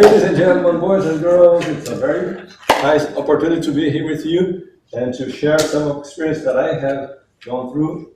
Ladies and gentlemen, boys and girls, it's a very nice opportunity to be here with you and to share some experience that I have gone through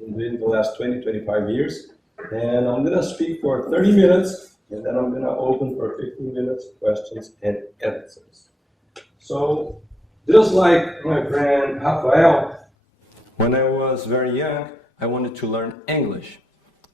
in the last 20, 25 years. And I'm going to speak for 30 minutes, and then I'm going to open for 15 minutes questions and answers. So, just like my friend Rafael, when I was very young, I wanted to learn English.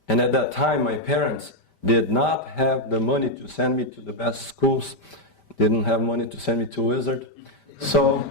And at that time, my parents did not have the money to send me to the best schools, didn't have money to send me to Wizard. So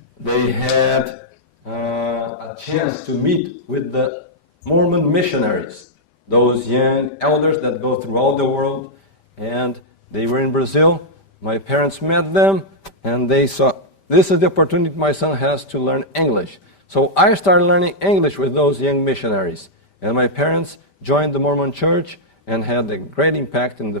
they had a chance to meet with the Mormon missionaries, those young elders that go throughout the world. And they were in Brazil. My parents met them, and they saw, this is the opportunity my son has to learn English. So I started learning English with those young missionaries. And my parents joined the Mormon church and had a great impact in the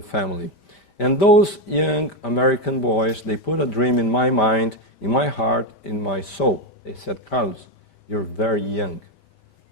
family. And those young American boys, they put a dream in my mind, in my heart, in my soul. They said, Carlos, you're very young.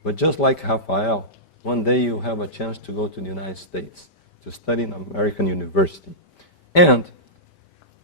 But just like Rafael, one day you'll have a chance to go to the United States to study in American university. And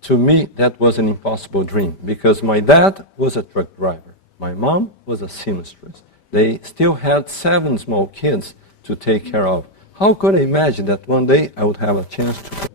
to me, that was an impossible dream because my dad was a truck driver. My mom was a seamstress. They still had 7 small kids to take care of. How could I imagine that one day I would have a chance to go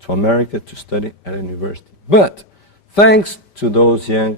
to America to study at a university? But thanks to those young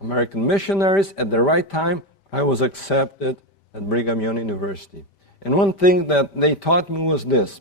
American missionaries, at the right time, I was accepted at Brigham Young University. And one thing that they taught me was this: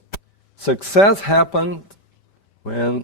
success happened when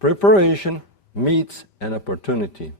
preparation meets an opportunity.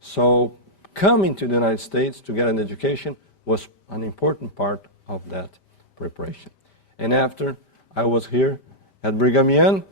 So coming to the United States to get an education was an important part of that preparation. And after I was here at Brigham Young,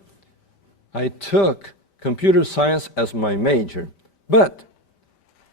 I took computer science as my major. But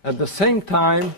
at the same time,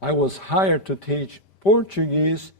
I was hired to teach Portuguese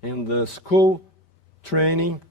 in the School Training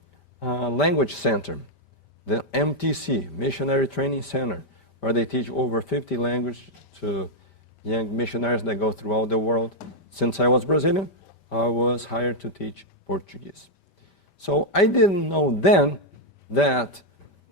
Language Center, the MTC, Missionary Training Center, where they teach over 50 languages to young missionaries that go throughout the world. Since I was Brazilian, I was hired to teach Portuguese. So I didn't know then that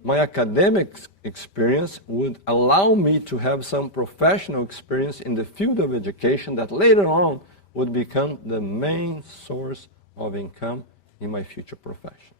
my academic experience would allow me to have some professional experience in the field of education that later on would become the main source of income in my future profession.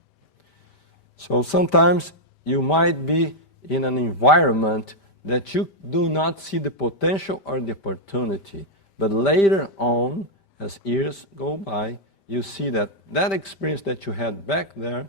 So sometimes you might be in an environment that you do not see the potential or the opportunity, but later on, as years go by, you see that that experience that you had back there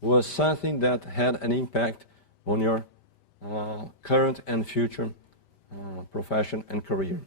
was something that had an impact on your current and future profession and career.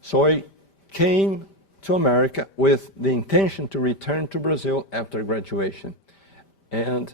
So I came to America with the intention to return to Brazil after graduation. And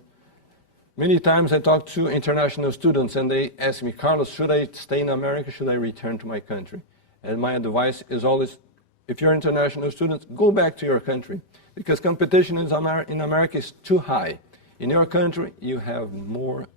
many times I talk to international students and they ask me, Carlos, should I stay in America? Should I return to my country? And my advice is always, if you're international students, go back to your country because competition in America is too high. In your country, you have more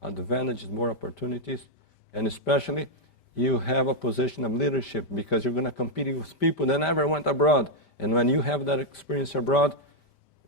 advantages, more opportunities, and especially you have a position of leadership because you're going to compete with people that never went abroad. And when you have that experience abroad,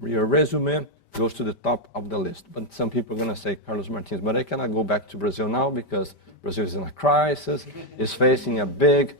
your resume goes to the top of the list. But some people are going to say, Carlos Martins, but I cannot go back to Brazil now because Brazil is in a crisis, is facing a big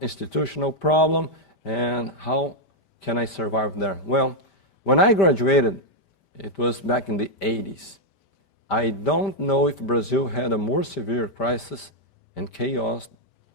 institutional problem, and how can I survive there? Well, when I graduated, it was back in the 80s. I don't know if Brazil had a more severe crisis and chaos,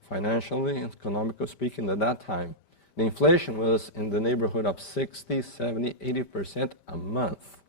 financially and economically speaking, at that time. The inflation was in the neighborhood of 60, 70, 80% a month.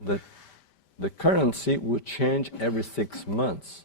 The currency would change every 6 months.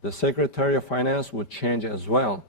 The Secretary of Finance would change as well.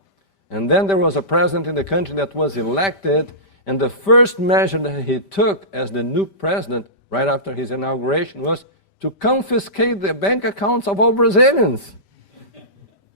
And then there was a president in the country that was elected, and the first measure that he took as the new president right after his inauguration was to confiscate the bank accounts of all Brazilians.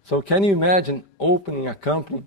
So can you imagine opening a company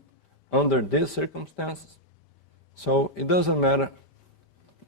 under these circumstances? So it doesn't matter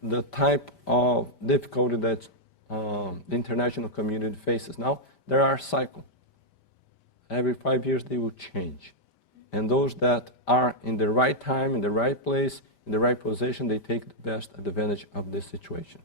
the type of difficulty that the international community faces. Now, there are cycles. Every 5 years they will change. And those that are in the right time, in the right place, in the right position, they take the best advantage of this situation.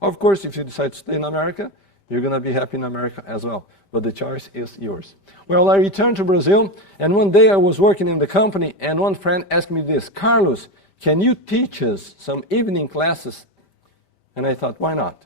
Of course, if you decide to stay in America, you're going to be happy in America as well. But the choice is yours. Well, I returned to Brazil, and one day I was working in the company, and one friend asked me this, Carlos, can you teach us some evening classes? And I thought, why not?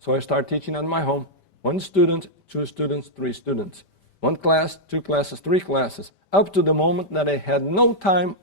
So I started teaching at my home. 1 student, 2 students, 3 students. 1 class, 2 classes, 3 classes, up to the moment that I had no time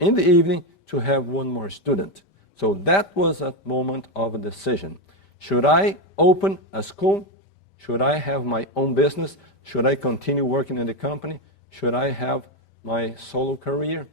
in the evening to have 1 more student. So that was a moment of a decision. Should I open a school? Should I have my own business? Should I continue working in the company? Should I have my solo career?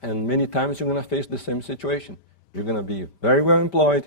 And many times you're going to face the same situation. You're going to be very well employed,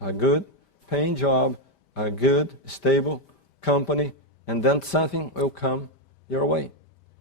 a good paying job, a good, stable company, and then something will come your way.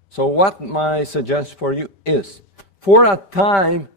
So what my suggestion for you is, for a time,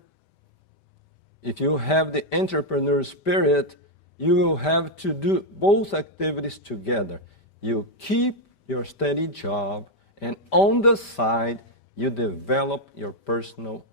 if you have the entrepreneur spirit, you will have to do both activities together. You keep your steady job, and on the side, you develop your personal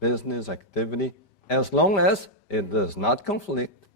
business activity, as long as it does not conflict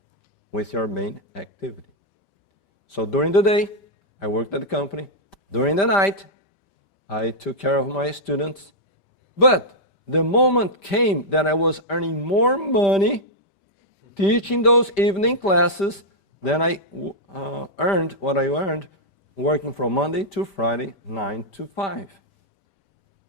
with your main activity. So during the day, I worked at the company. During the night, I took care of my students. But the moment came that I was earning more money teaching those evening classes than I earned what I earned working from Monday to Friday, 9 to 5.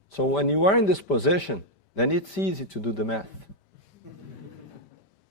So when you are in this position, then it's easy to do the math.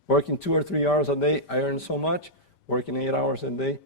Working 2 or 3 hours a day, I earn so much. Working 8 hours a day,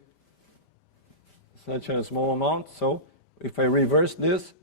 such a small amount. So if I reverse this,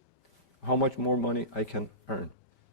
how much more money I can earn.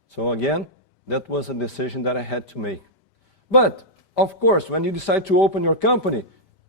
So again, that was a decision that I had to make. But, of course, when you decide to open your company,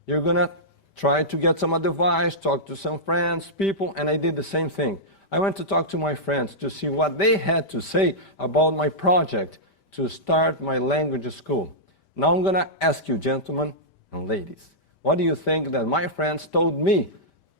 you're going to try to get some advice, talk to some friends, people, and I did the same thing. I went to talk to my friends to see what they had to say about my project to start my language school. Now I'm going to ask you, gentlemen and ladies, what do you think that my friends told me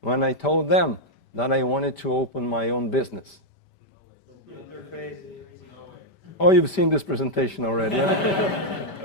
when I told them that I wanted to open my own business? Oh, you've seen this presentation already. Huh?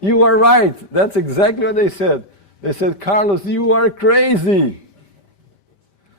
You are right. That's exactly what they said. They said, Carlos, you are crazy.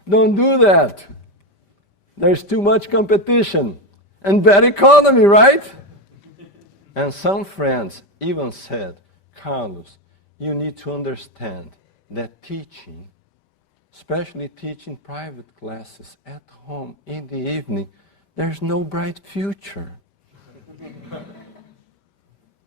Don't do that. There's too much competition and bad economy, right? And some friends even said, Carlos, you need to understand that teaching, especially teaching private classes at home in the evening, there's no bright future.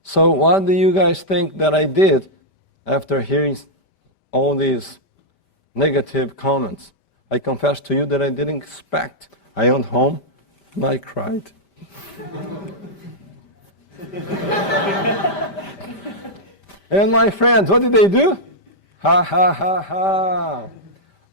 So what do you guys think that I did after hearing all these negative comments? I confess to you that I didn't expect. I went home and I cried. And my friends, what did they do? Ha, ha, ha, ha.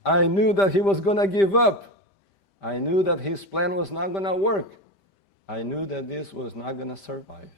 I knew that he was going to give up. I knew that his plan was not going to work. I knew that this was not going to survive.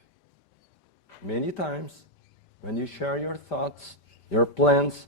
Many times, when you share your thoughts, your plans,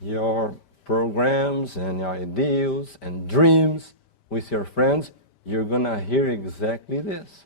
your programs and your ideals and dreams with your friends, you're going to hear exactly this.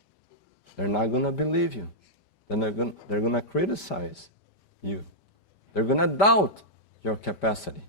They're not going to believe you. Then they're going to criticize you. They're going to doubt your capacity.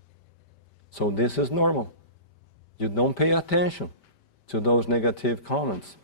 So this is normal. You don't pay attention to those negative comments.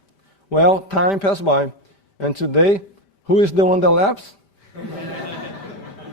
Well, time passed by, and today, who is the one that laughs?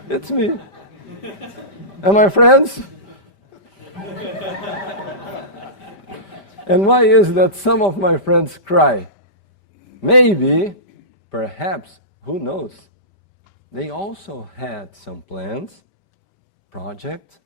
It's me. And my friends? And why is that some of my friends cry? Maybe, perhaps, who knows? They also had some plans, projects,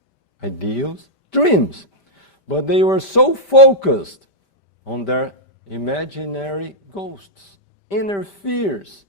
ideals, dreams. But they were so focused on their imaginary ghosts, inner fears,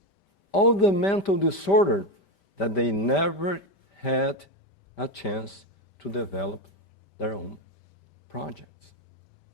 all the mental disorder, that they never had a chance to develop their own projects.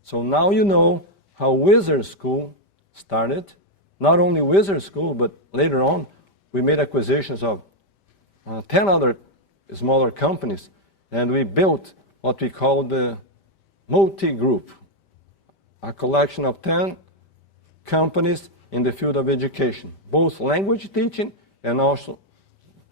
So now you know how Wizard School started. Not only Wizard School, but later on, we made acquisitions of 10 other smaller companies, and we built what we call the multi-group, a collection of 10 companies in the field of education, both language teaching and also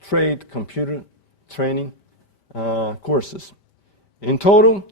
trade, computer training courses. In total,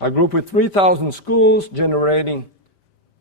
a group with 3,000 schools generating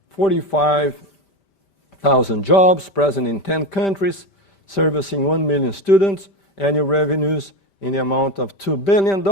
45,000 jobs, present in 10 countries, servicing 1 million students, annual revenues in the amount of $2 billion.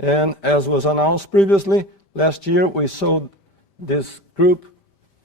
And as was announced previously, last year we sold this group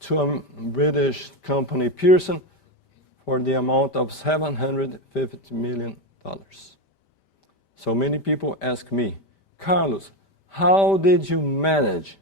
to a British company, Pearson, for the amount of $750 million. So many people ask me, Carlos, how did you manage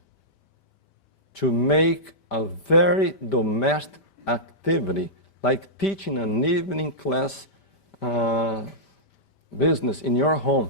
to make a very domestic activity, like teaching an evening class business in your home,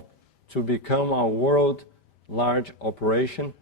to become a world large operation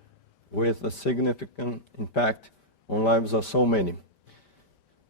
with a significant impact on lives of so many?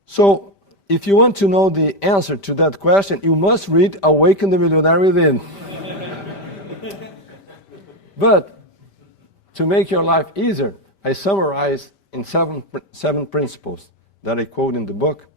So if you want to know the answer to that question, you must read Awaken the Millionaire Within. But to make your life easier, I summarize in seven principles that I quote in the book.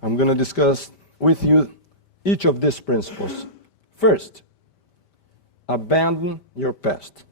I'm going to discuss with you each of these principles. First, abandon your past.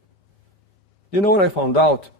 You know what I found out?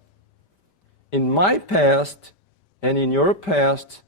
In my past and in your past,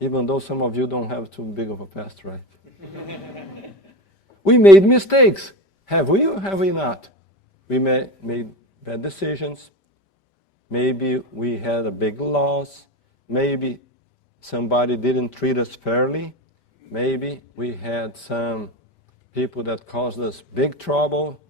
even though some of you don't have too big of a past, right? We made mistakes. Have we or have we not? We made bad decisions. Maybe we had a big loss. Maybe somebody didn't treat us fairly. Maybe we had some people that caused us big trouble.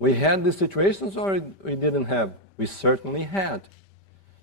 We had these situations or we didn't have? We certainly had.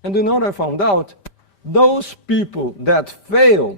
And you know what I found out? Those people that fail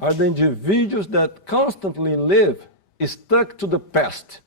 are the individuals that constantly live stuck to the past.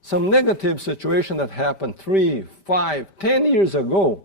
Some negative situation that happened 3, 5, 10 years ago,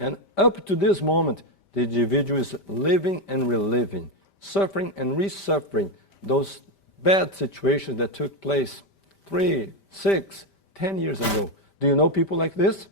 and up to this moment, the individual is living and reliving, suffering and resuffering those bad situations that took place 3, 6, 10 years ago. Do you know people like this?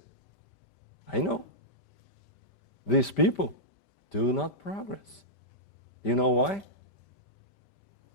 I know. These people do not progress. You know why?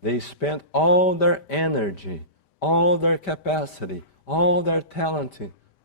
They spent all their energy, all their capacity, all their talent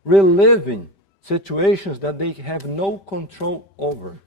reliving situations that they have no control over.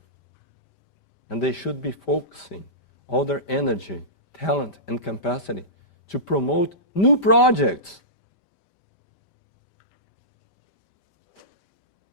And they should be focusing all their energy, talent, and capacity to promote new projects,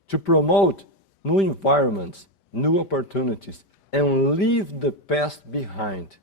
to promote new environments, new opportunities, and leave the past behind.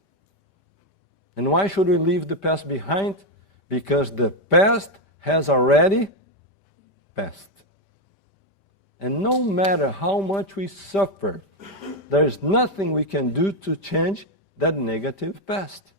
And why should we leave the past behind? Because the past has already passed. And no matter how much we suffer, there's nothing we can do to change that negative past.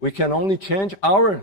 We can only change our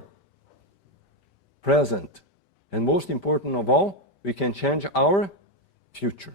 present. And most important of all, we can change our future.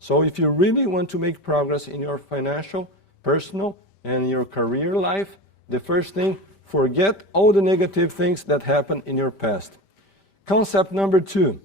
So if you really want to make progress in your financial, personal, and your career life, the first thing, forget all the negative things that happened in your past. Concept number 2,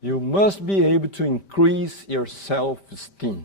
you must be able to increase your self-esteem.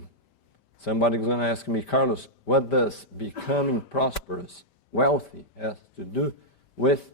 Somebody's going to ask me, Carlos, what does becoming prosperous, wealthy, has to do with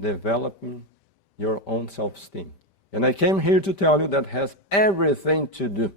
developing your own self-esteem? And I came here to tell you that has everything to do.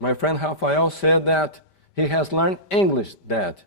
My friend Rafael said that he has learned English, Dad,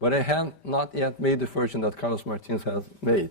but I have not yet made the version that Carlos Martins has made.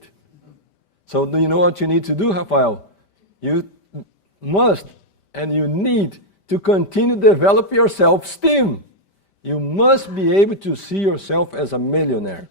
So do you know what you need to do, Rafael? You must and you need to continue to develop your self-esteem. You must be able to see yourself as a millionaire.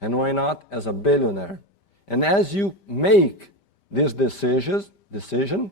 And why not as a billionaire? And as you make this decision,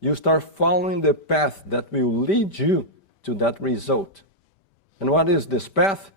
you start following the path that will lead you to that result. And what is this path?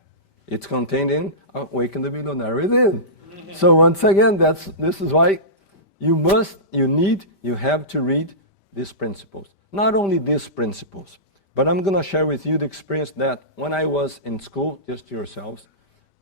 It's contained in Awaken the Millionaire Within. So once again, this is why you have to read these principles. Not only these principles, but I'm going to share with you the experience that when I was in school, just yourselves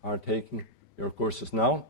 are taking your courses now,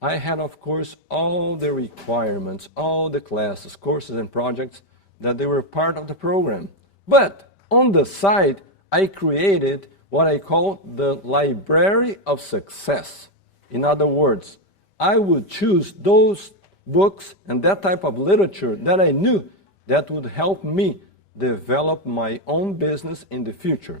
I had, of course, all the requirements, all the classes, courses, and projects that they were part of the program. But on the side, I created what I call the Library of Success. In other words, I would choose those books and that type of literature that I knew that would help me develop my own business in the future.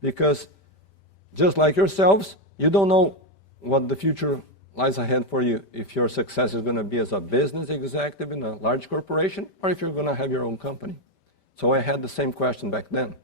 Because just like yourselves, you don't know what the future lies ahead for you, if your success is going to be as a business executive in a large corporation or if you're going to have your own company. So I had the same question back then.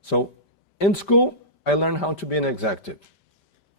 So in school, I learned how to be an executive.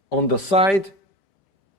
On the side,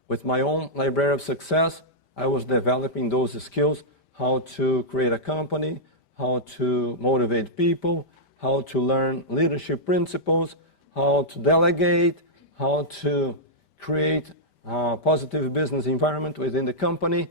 with my own library of success, I was developing those skills, how to create a company, how to motivate people, how to learn leadership principles, how to delegate, how to create a positive business environment within the company.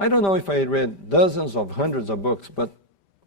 I don't know if I read dozens of hundreds of books, but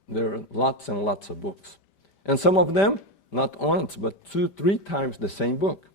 there are lots and lots of books. And some of them, not once, but 2-3 times the same book.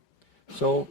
So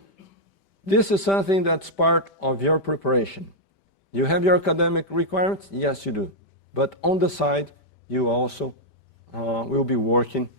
this is something that's part of your preparation. You have your academic requirements? Yes, you do. But on the side, you also will be working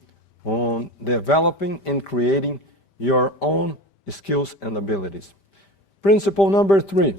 on developing and creating your own skills and abilities. Principle number 3.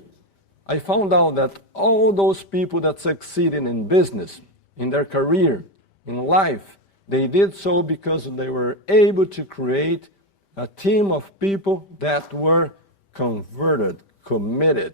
I found out that all those people that succeeded in business, in their career, in life, they did so because they were able to create a team of people that were converted, committed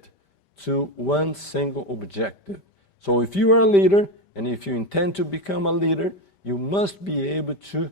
to one single objective. So if you are a leader, and if you intend to become a leader, you must be able to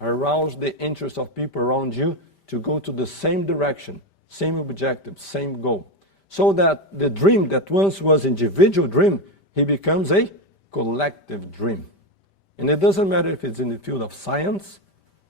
arouse the interest of people around you to go to the same direction, same objective, same goal. So that the dream that once was an individual dream, it becomes a collective dream. And it doesn't matter if it's in the field of science,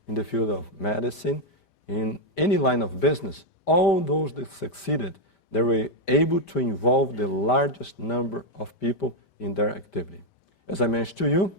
in the field of medicine, in any line of business. All those that succeeded, they were able to involve the largest number of people in their activity. As I mentioned to you,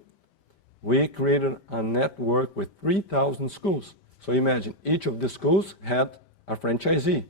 we created a network with 3,000 schools. So imagine, each of the schools had a franchisee,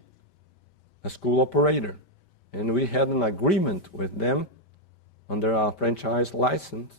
a school operator, and we had an agreement with them under our franchise license,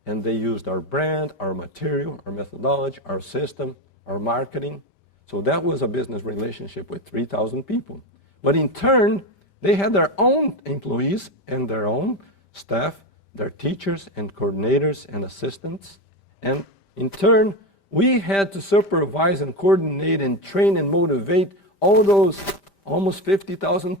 and they used our brand, our material, our methodology, our system, our marketing. So that was a business relationship with 3,000 people. But in turn, they had their own employees and their own staff, their teachers and coordinators and assistants. And in turn, we had to supervise and coordinate and train and motivate all those almost 50,000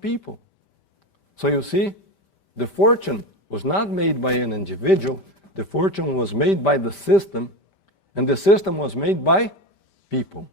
people. So you see, the fortune was not made by an individual. The fortune was made by the system, and the system was made by people.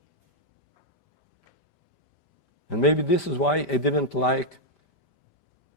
And maybe this is why I didn't like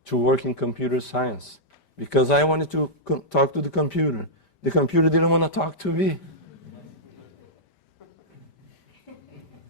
to work in computer science, because I wanted to talk to the computer. The computer didn't want to talk to me.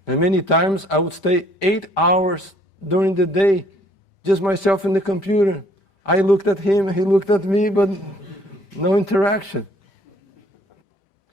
And many times I would stay 8 hours during the day, just myself in the computer. I looked at him, he looked at me, but no interaction.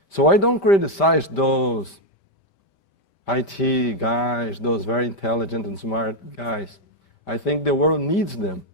So I don't criticize those IT guys, those very intelligent and smart guys. I think the world needs them.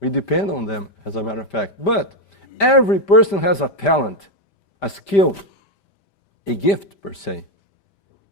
We depend on them, as a matter of fact. But every person has a talent, a skill, a gift per se.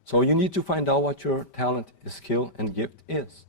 So you need to find out what your talent, skill, and gift is.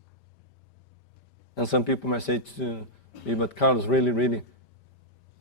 And some people might say to me, but Carlos, really,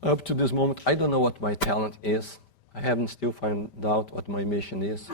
up to this moment, I don't know what my talent is. I haven't still found out what my mission is.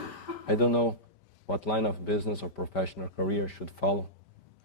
I don't know what line of business or professional career I should follow.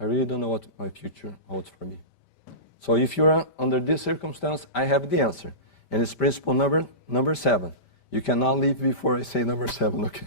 I really don't know what my future holds for me. So if you're under this circumstance, I have the answer. And it's principle number 7. You cannot leave before I say number 7, okay?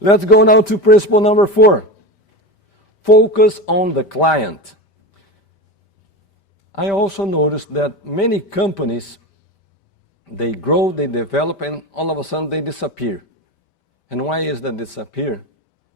Let's go now to principle number 4. Focus on the client. I also noticed that many companies, they grow, they develop, and all of a sudden they disappear. And why is that disappear?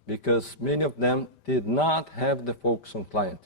Because many of them did not have the focus on client.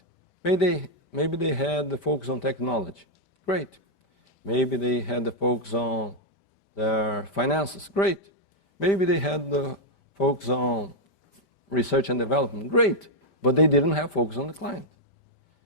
Maybe they had the focus on technology. Great. Maybe they had the focus on their finances. Great. Maybe they had the focus on research and development. Great. But they didn't have focus on the client.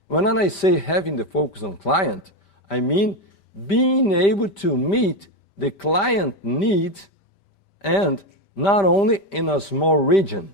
When I say having the focus on client, I mean being able to meet the client needs, and not only in a small region,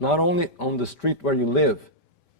not only on the street where you live,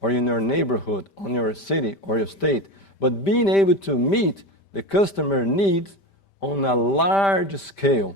or in your neighborhood, on your city or your state, but being able to meet the customer needs on a large scale,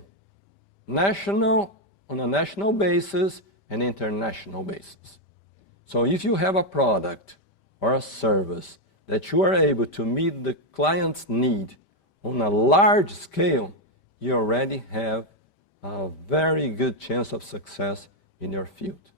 on a national basis and international basis. So if you have a product or a service that you are able to meet the client's need on a large scale, you already have a very good chance of success in your field.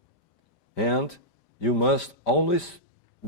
And you must always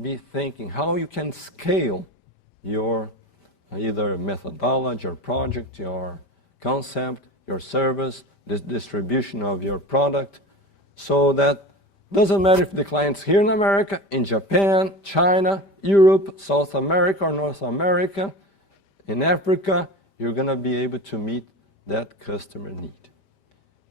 be thinking how you can scale your either methodology or project, your concept, your service, the distribution of your product, so that doesn't matter if the client's here in America, in Japan, China, Europe, South America or North America, in Africa, you're going to be able to meet that customer need.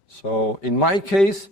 So in my case,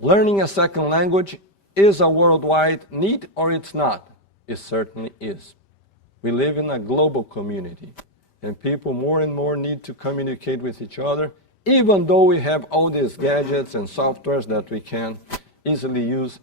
learning a second language is a worldwide need or it's not? It certainly is. We live in a global community, and people more and more need to communicate with each other, even though we have all these gadgets and softwares that we can easily use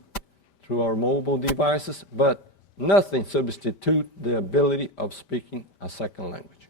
through our mobile devices, but nothing substitutes the ability of speaking a second language.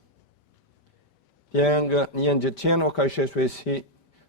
第二个，眼前我开始学习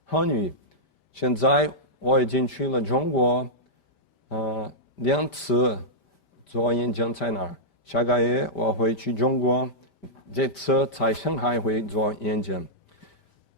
汉语，现在我已经去了中国2次做演讲在那儿，下个月我会去中国，这次在上海会做演讲。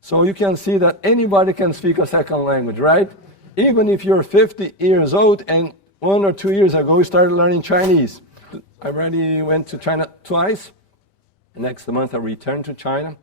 So you can see that anybody can speak a second language, right? Even if you're 50 years old and 1 or 2 years ago you started learning Chinese. I already went to China twice. Next month I return to China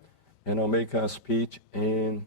and I'll make a speech in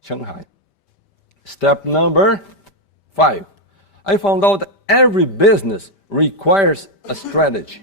Shanghai. Step number 5. I found out that every business requires a strategy.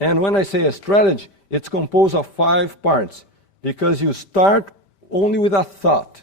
And when I say a strategy, it's composed of 5 parts. Because you start only with a thought,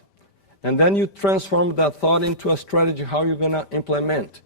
and then you transform that thought into a strategy how you're going to implement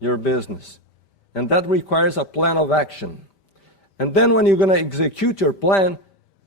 your business. And that requires a plan of action. And then when you're going to execute your plan,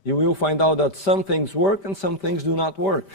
you will find out that some things work and some things do not work.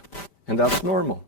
And that's normal.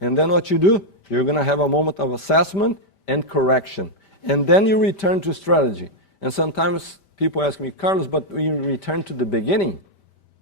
And then what you do, you're going to have a moment of assessment and correction. And then you return to strategy. And sometimes people ask me, Carlos, but we return to the beginning.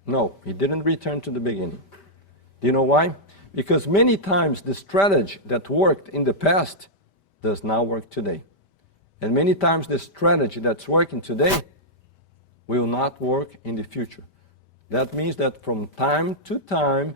No, he didn't return to the beginning. Do you know why? Because many times the strategy that worked in the past does not work today. And many times the strategy that's working today will not work in the future. That means that from time to time,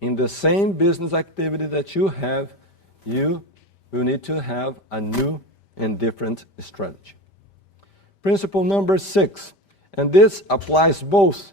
in the same business activity that you have, you will need to have a new and different strategy. Principle number 6, and this applies both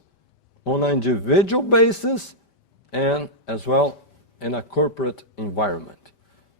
on an individual basis and as well in a corporate environment.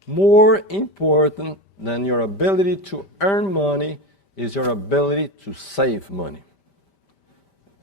More important than your ability to earn money is your ability to save money.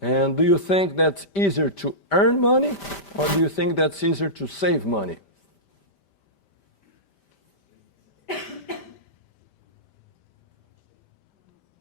And do you think that's easier to earn money, or do you think that's easier to save money?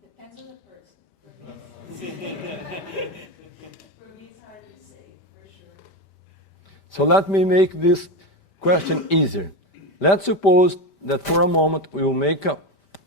Depends on the person. So let me make this question easier. Let's suppose that for a moment we will make a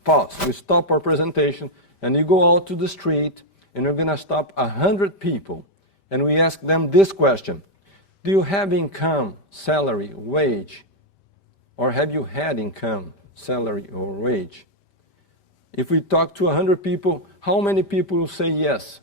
pause. We stop our presentation and you go out to the street and you're going to stop 100 people and we ask them this question. Do you have income, salary, wage? Or have you had income, salary, or wage? If we talk to 100 people, how many people will say yes?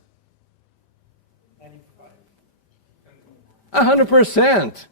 100%.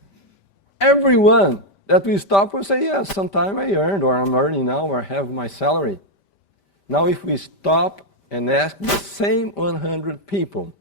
Everyone that we stop will say, yes, sometime I earned, or I'm earning now, or I have my salary. Now if we stop and ask the same 100 people,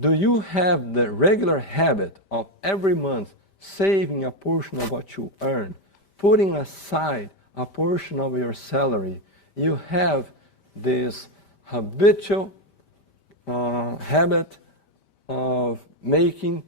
do you have the regular habit of every month saving a portion of what you earn, putting aside a portion of your salary? You have this habitual habit of making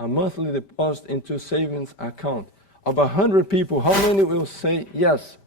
a monthly deposit into savings account. Of 100 people, how many will say yes?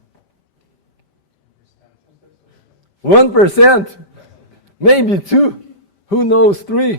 1%? Maybe 2. Who knows? 3?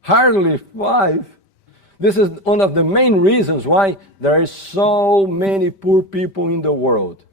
Hardly 5. This is one of the main reasons why there are so many poor people in the world.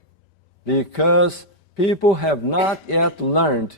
Because people have not yet learned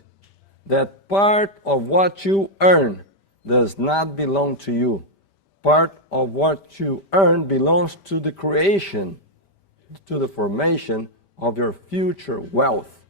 that part of what you earn does not belong to you. Part of what you earn belongs to the creation, to the formation of your future wealth.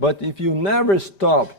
But if you never stop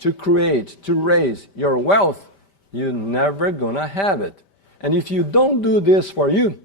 to create, to raise your wealth, you're never gonna have it. And if you don't do this for you,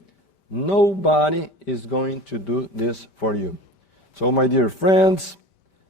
nobody is going to do this for you. So my dear friends,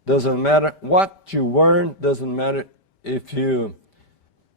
doesn't matter what you earn, doesn't matter if you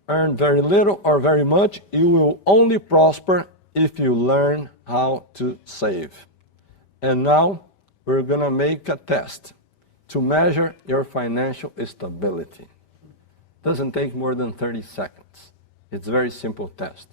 earn very little or very much, you will only prosper if you learn how to save. And now we're gonna make a test to measure your financial stability. Doesn't take more than 30 seconds. It's a very simple test.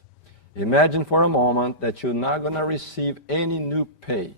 Imagine for a moment that you're not going to receive any new pay,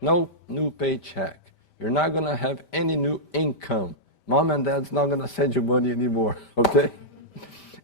no new paycheck. You're not going to have any new income. Mom and dad's not going to send you money anymore, okay?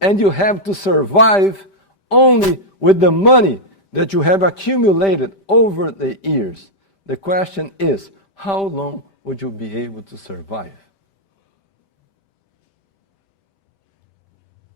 And you have to survive only with the money that you have accumulated over the years. The question is, how long would you be able to survive?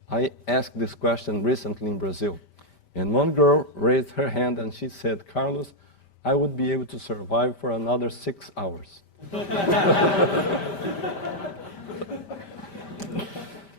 I asked this question recently in Brazil, and one girl raised her hand and she said, Carlos, I would be able to survive for another 6 hours.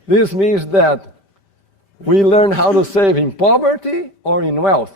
This means that we learn how to save in poverty or in wealth.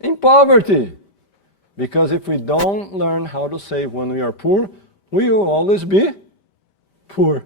In poverty. Because if we don't learn how to save when we are poor, we will always be poor.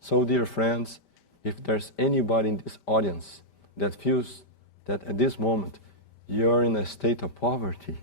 So, dear friends, if there's anybody in this audience that feels that at this moment you're in a state of poverty,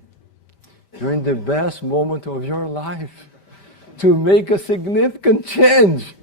you're in the best moment of your life to make a significant change,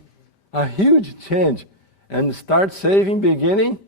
a huge change, and start saving beginning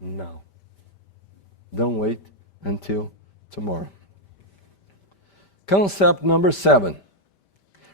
now. Don't wait until tomorrow. Concept number 7.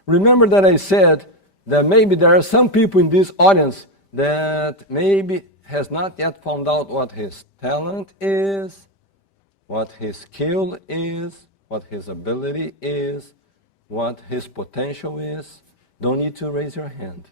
Remember that I said that maybe there are some people in this audience that maybe has not yet found out what his talent is, what his skill is, what his ability is, what his potential is. Don't need to raise your hand.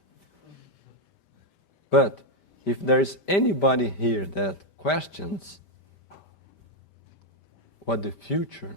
But if there is anybody here that questions what the future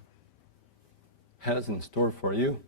has in store for you,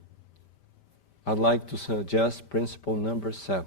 I'd like to suggest principle number 7.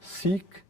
Seek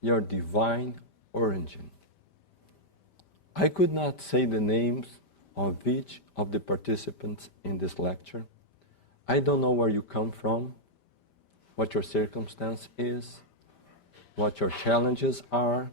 your divine origin. I could not say the names of each of the participants in this lecture. I don't know where you come from, what your circumstance is, what your challenges are,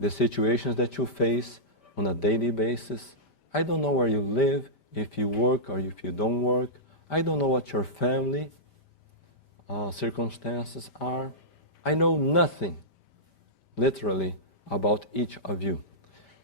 the situations that you face on a daily basis. I don't know where you live, if you work or if you don't work. I don't know what your family circumstances are. I know nothing, literally, about each of you.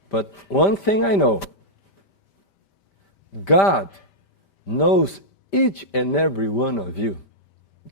But one thing I know, God knows each and every one of you.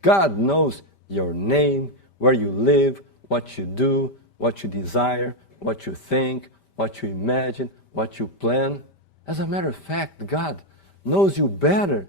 God knows your name, where you live, what you do, what you desire, what you think, what you imagine, what you plan. As a matter of fact, God knows you better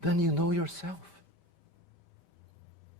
than you know yourself.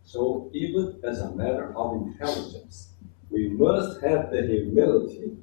So even as a matter of intelligence, we must have the humility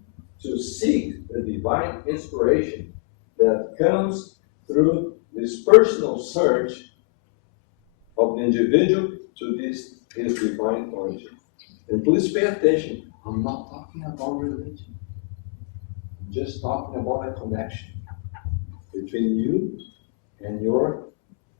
to seek the divine inspiration that comes through this personal search of the individual to his divine origin. And please pay attention, I'm not talking about religion. I'm just talking about a connection between you and your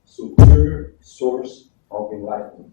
superior source of enlightenment.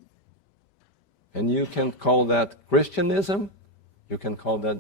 And you can call that Christianism, you can call that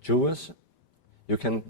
Jewish, you can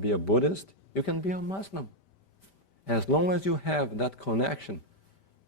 be a Buddhist, you can be a Muslim. As long as you have that connection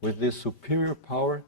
with this superior power,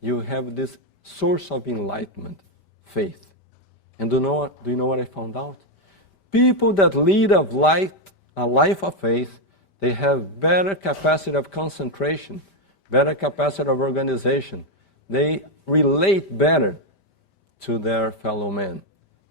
you have this source of enlightenment, faith. And do you know what I found out? People that lead a life of faith, they have better capacity of concentration, better capacity of organization. They relate better to their fellow men.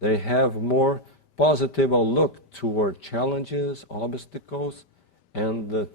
They have more positive outlook toward challenges, obstacles, and the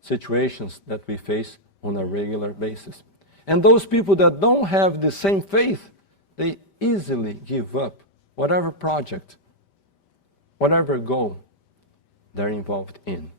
situations that we face on a regular basis. And those people that don't have the same faith, they easily give up whatever project, whatever goal they're involved in.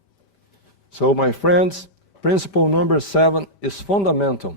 So, my friends, principle number 7 is fundamental,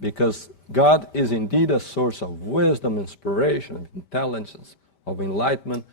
because God is indeed a source of wisdom, inspiration, of intelligence, of enlightenment,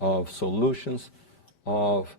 of solutions, of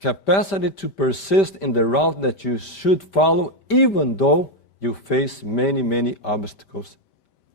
capacity to persist in the route that you should follow, even though you face many, many obstacles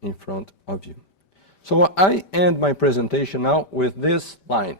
in front of you. So I end my presentation now with this line.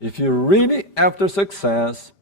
If you're really after success,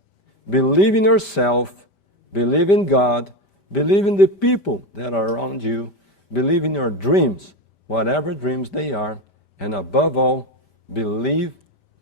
believe in yourself, believe in God, believe in the people that are around you, believe in your dreams, whatever dreams they are, and above all, believe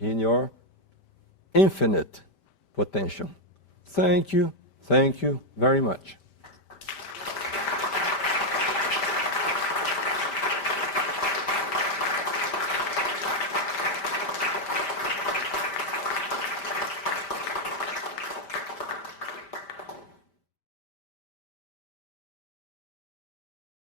in your infinite potential. Thank you very much.